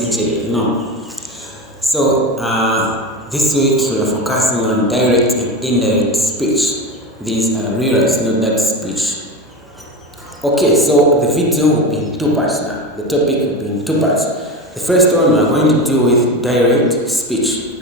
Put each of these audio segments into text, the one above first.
CJ. No. So this week we are focusing on direct and indirect speech. These are rewrites, not that speech. Okay, so the video will be in two parts now. The topic will be in two parts. The first one we are going to deal with direct speech.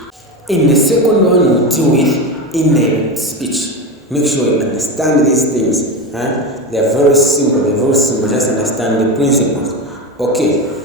In the second one we'll deal with indirect speech. Make sure you understand these things. They are very simple. Just understand the principles. Okay.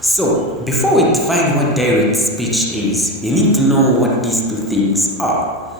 So before we define what direct speech is, you need to know what these two things are.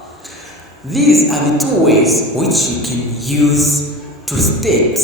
These are the two ways which you can use to state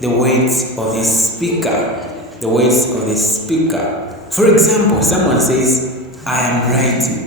the words of the speaker. The words of the speaker. For example, someone says, I am writing.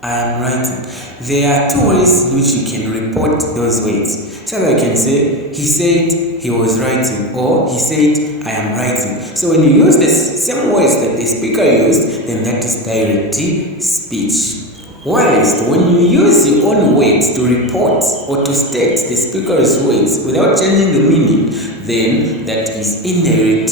I am writing. There are two ways in which you can report those words. So that you can say, he said he was writing, or he said, I am writing. So when you use the same words that the speaker used, then that is direct speech. Whilst when you use your own words to report or to state the speaker's words without changing the meaning, then that is indirect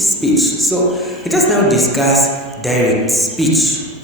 speech. So let us now discuss direct speech.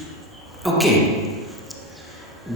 Okay.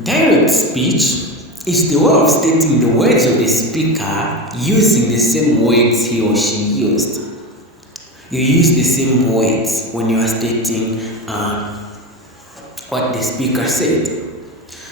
Direct speech is the way of stating the words of the speaker using the same words he or she used. You use the same words when you are stating what the speaker said.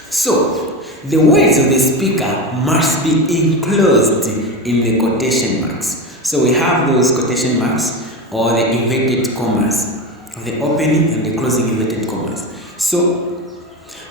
So, the words of the speaker must be enclosed in the quotation marks. So we have those quotation marks or the inverted commas, the opening and the closing inverted commas. So,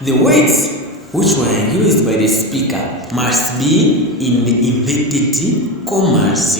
the words which were used by the speaker must be in the inverted commas.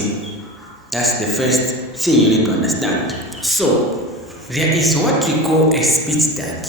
That's the first thing you need to understand. So, there is what we call a speech tag,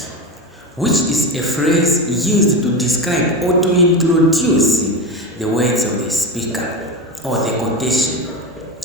which is a phrase used to describe or to introduce the words of the speaker or the quotation.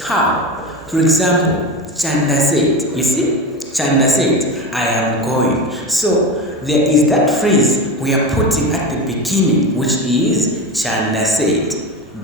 How? For example, Chanda said. You see? Chanda said, I am going. So, there is that phrase we are putting at the beginning, which is Chanda said.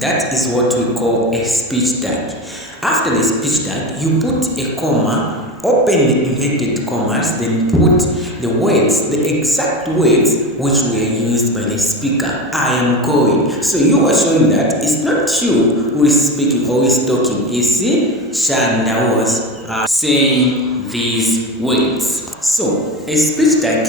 That is what we call a speech tag. After the speech tag, you put a comma, open the inverted commas, then put the words, the exact words which were used by the speaker. I am going. So you are showing that it's not you who is speaking or is talking. You see, Chanda was saying these words. So a speech tag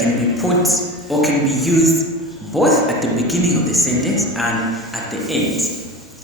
can be put or can be used both at the beginning of the sentence and at the end.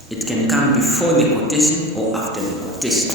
It can come before the quotation or after the quotation.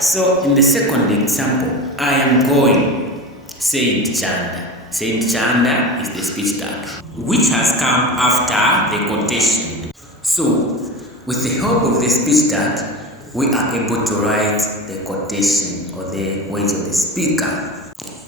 So in the second example, I am going, said Chanda. Said Chanda is the speech tag, which has come after the quotation. So with the help of the speech tag, we are able to write the quotation or the words of the speaker.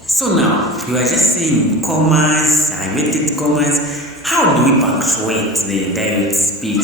So now, you are just saying commas, inverted commas. How do we punctuate the direct speech?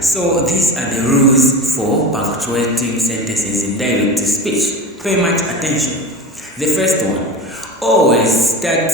So these are the rules for punctuating sentences in direct speech. Pay much attention. The first one, always start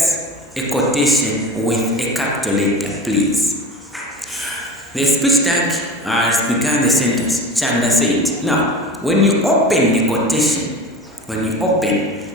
a quotation with a capital letter, please. The speech tag has begun the sentence, Chanda said. Now, when you open the quotation,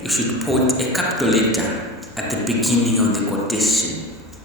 you should put a capital letter at the beginning of the quotation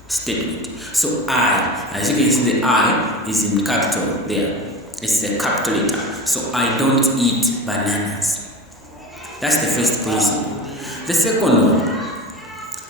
statement. So I, as you can see, the I is in capital there. It's a capital letter. So I don't eat bananas. That's the first principle. The second one,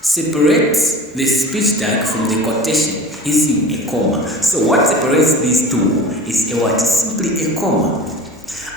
separate the speech tag from the quotation using a comma. So what separates these two is a what? Simply a comma.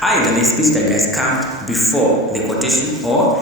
Either the speech tag has come before the quotation or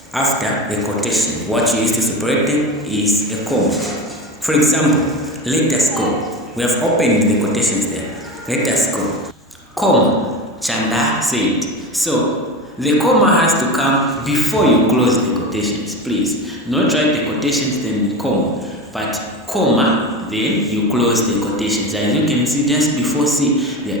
after the quotation. What you use to separate them is a comma. For example, let us go. We have opened the quotations there. Let us go. Comma, Chanda said. So the comma has to come before you close the quotations. Please, not write the quotations then comma, but comma, then you close the quotations. As you can see, just before C, there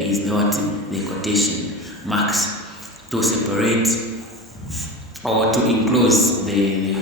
is not the quotation marks to separate or to enclose the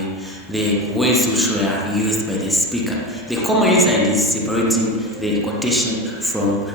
words which were used by the speaker. The comma inside is separating the quotation from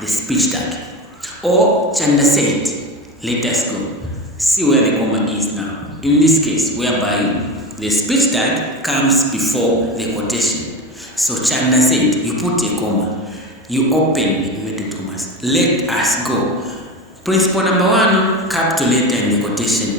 the speech tag. Or Chanda said, let us go. See where the comma is now. in this case whereby the speech tag comes before the quotation. So Chanda said, you put a comma, you open the inverted commas. Let us go. Principle number 1, capital letter in the quotation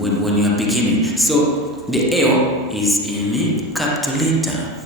when you are beginning. So the L is in a capital letter.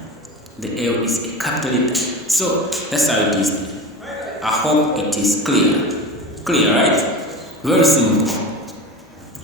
The L is a capital letter. So that's how it is. I hope it is clear. Clear, right? Very simple.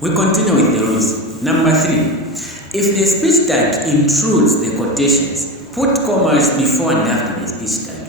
We continue with the rules. Number 3. If the speech tag intrudes the quotations, put commas before and after the speech tag.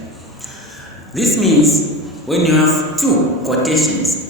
This means when you have 2 quotations,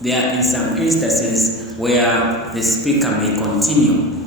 there are in some instances where the speaker may continue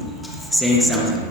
saying something.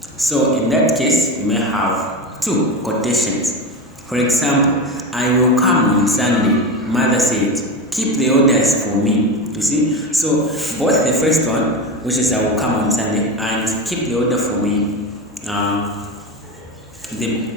So in that case, you may have 2 quotations. For example, I will come on Sunday. Mother said, keep the orders for me. You see? So both the first one, which is I will come on Sunday, and keep the order for me,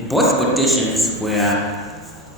both quotations were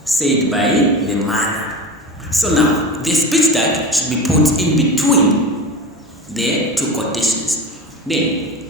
said by the mother. So now, the speech tag should be put in between the 2 quotations. Then,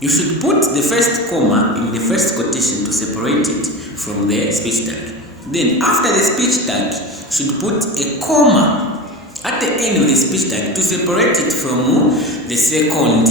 you should put the first comma in the first quotation to separate it from the speech tag. Then, after the speech tag, you should put a comma at the end of the speech tag to separate it from the second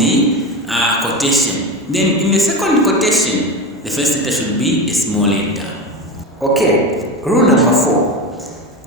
quotation. Then, in the second quotation, the first letter should be a small letter. Okay, rule number 4.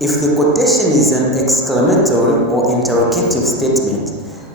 If the quotation is an exclamatory or interrogative statement,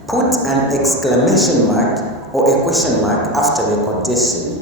put an exclamation mark or a question mark after the quotation.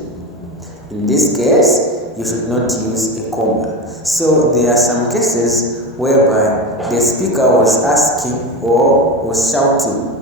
In this case, you should not use a comma. So there are some cases whereby the speaker was asking or was shouting.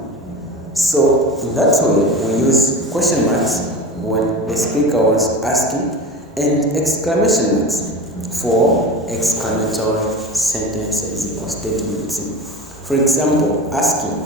So in that way, we use question marks when the speaker was asking and exclamation marks for exclamatory sentences or statements. For example, asking,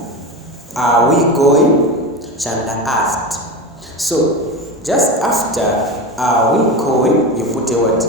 are we going? Chanda asked. So just after are we going, you put a what?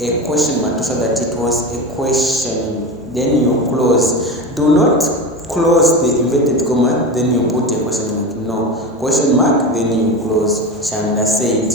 A question mark to show that it was a question. Then you close. Do not close the inverted comma, then you put a question mark. No. Question mark, then you close. Chanda said.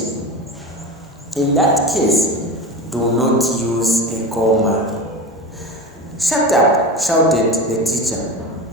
In that case, do not use a comma. Shut up, shouted the teacher.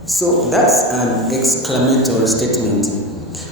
So that's an exclamatory statement.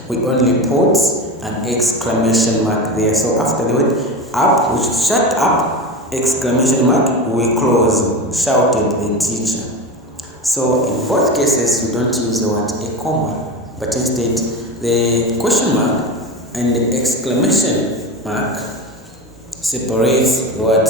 We only put an exclamation mark there. So after the word up, which is shut up, exclamation mark, we close, shouted the teacher. So in both cases, you don't use the word a comma, but instead the question mark and the exclamation mark separates what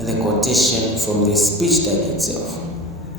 the quotation from the speech tag itself.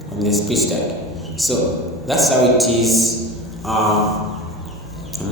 From the speech tag. So that's how it is on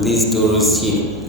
these 2 rules here.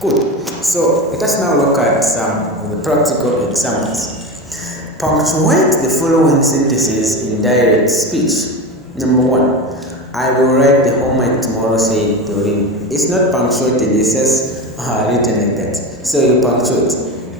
Good. So let us now look at some of the practical examples. Punctuate the following sentences in direct speech. Number 1. I will write the homework tomorrow, said Doreen. It's not punctuated, it's just written like that. So you punctuate.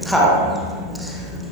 How?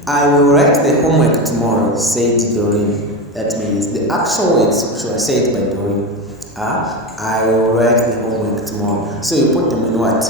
I will write the homework tomorrow, said Doreen. That means the actual words which were said by Doreen are I will write the homework tomorrow. So you put them in what?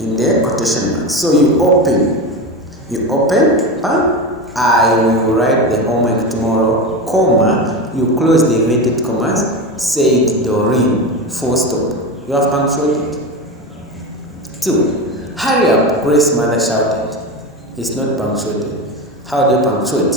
In the quotation marks. So you open, I will write the homework tomorrow, comma, you close the inverted commas, said Doreen, full stop. You have punctuated. 2. Hurry up, Grace's mother shouted. It's not punctuated. How do you punctuate?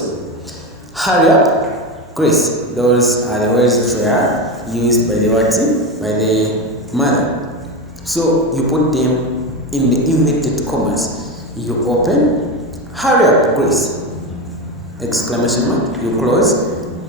Hurry up, Grace. Those are the words which were used by the what? By the mother. So you put them in the inverted commas. You open, hurry up, Grace. Exclamation mark. You close,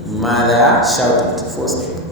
mother shouted. Full stop.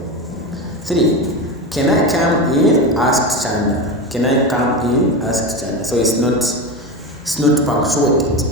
3. Can I come in? Asked Chanda. Can I come in? Asked Chanda. So it's not punctuated.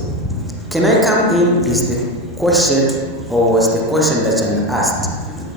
Can I come in is the question or was the question that Chanda asked.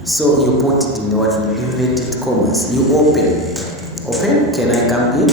So you put it in the inverted commas. You open, can I come in?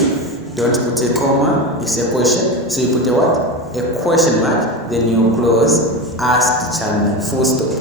Don't put a comma, it's a question. So you put a what? A question mark, then you close, asked Chanda, full stop.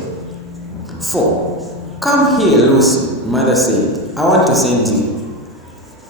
4. Come here, Lucy, mother said. I want to send you.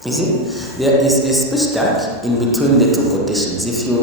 You see, there is a speech tag in between the two quotations. If you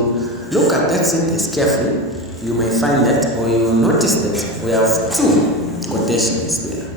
look at that sentence carefully, you may find that, or you will notice that we have two quotations there.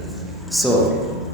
So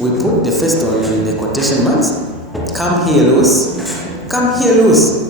we put the first one in the quotation marks. Come here, loose. Come here, loose.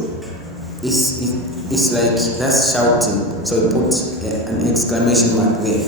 It's like that's shouting. So we put an exclamation mark there.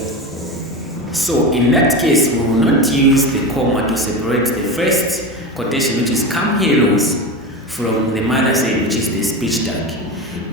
So in that case, we will not use the comma to separate the first quotation, which is come here, loose, from the mother said, which is the speech tag.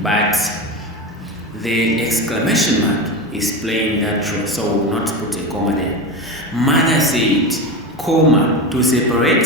But the exclamation mark is playing that role, so we will not put a comma there. Mother said, comma, to separate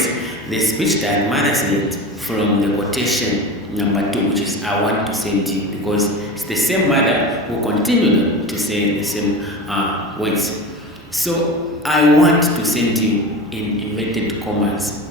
the speech tag mother said from the quotation number 2, which is I want to send you, because it's the same mother who continued to say the same words. So I want to send you in inverted commas.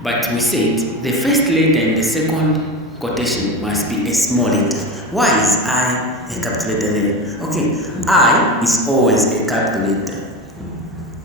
But we said the first letter in the second quotation must be a small letter. Why is I a capital letter there? Okay, I is always a capital letter.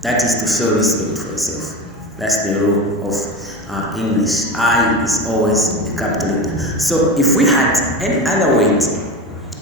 That is to show respect for yourself. That's the rule of English. I is always a capital letter. So if we had any other word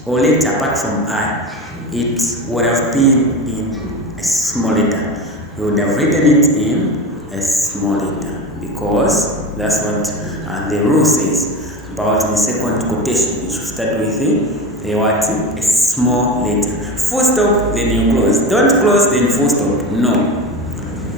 or letter apart from I, it would have been in a small letter. We would have written it in a small letter, because that's what the rule says about the second quotation. You should start with the what? A small letter. Full stop, then you close. Don't close, then full stop. No.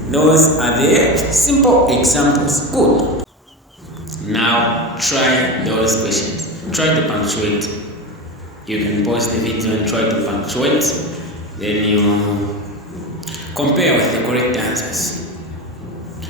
Those are the simple examples. Good. Now try those questions. Try to punctuate. You can pause the video and try to punctuate. Then you compare with the correct answers.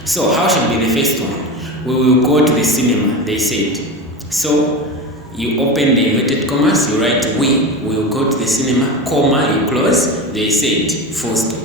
So how should be the first one? We will go to the cinema, they said. So you open the inverted commas, you write we will go to the cinema, comma, you close, they said, full stop.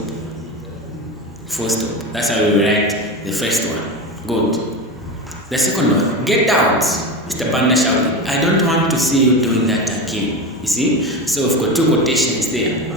Full stop. That's how we write the first one. Good. The second one, get out, Mr. Panda shouted. I don't want to see you doing that again. You see? So we've got two quotations there.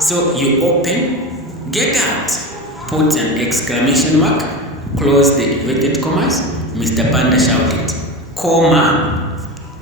So you open, get out, put an exclamation mark, close the inverted commas, Mr. Panda shouted, comma,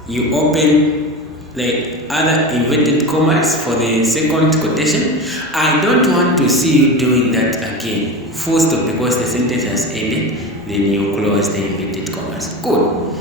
you open the other inverted commas for the second quotation. I don't want to see you doing that again. Full stop, because the sentence has ended. Then you close the inverted commas. Good.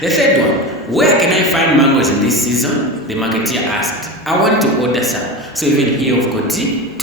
The third one, where can I find mangoes in this season? The marketeer asked. I want to order some. So even here we've got two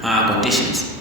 quotations.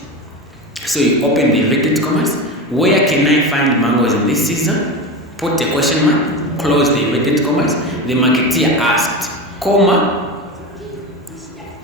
So you open the inverted commas. Where can I find mangoes in this season? Put a question mark. Close the inverted commas. The marketeer asked, comma,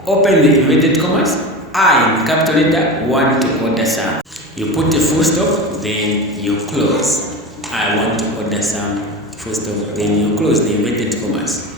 open the inverted commas. I, in capital letter, want to order some. You put a full stop, then you close. I want to order some, full stop, then you close the inverted commas.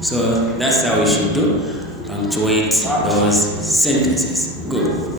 So that's how we should do. Punctuate those sentences. Good.